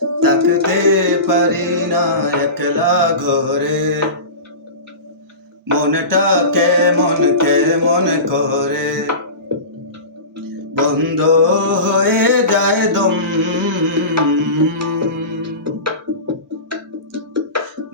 থাকতে পারি না একলা ঘরে, মনটা কেমন কেমন করে, বন্ধ হয়ে যায় দম।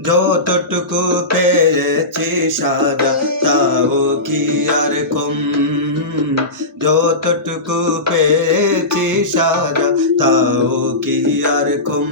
যতটুকু পেয়েছি সাজা তাও কি আর কম, যতটুকু পেয়েছি সাজা তাও কি আর কম।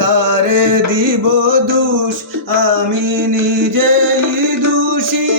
কারে দিব দোষ, আমি নিজেই দোষী।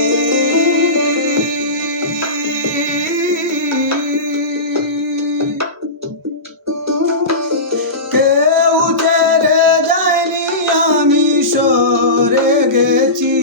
কেউ ছেড়ে যায়নি, আমি সরে গেছি।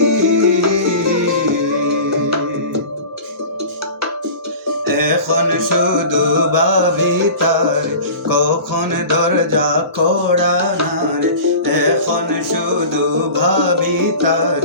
এখন শুধু ভাবি তার কখন দরজা কড়া নারে, এখন শুধু ভাবি তার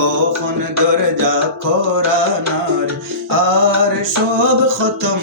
কখন দরজা কড়া নারে, আর সব খতম।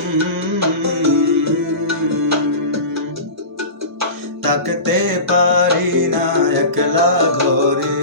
থাকতে পারি না একলা ঘরে,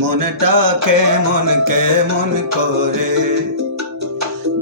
মনটা কেমন কেমন করে,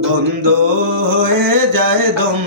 বন্ধ হয়ে যায় দম।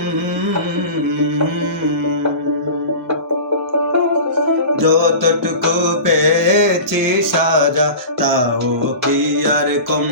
যতটুকু পেয়েছি সাজা তাও কি আর কম,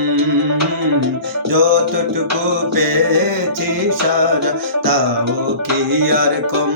যতটুকু পেয়েছি সাজা তাও কি আর কম,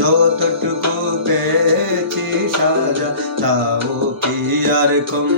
যতটুকু পেয়েছি সাজা তাও কি আর কম।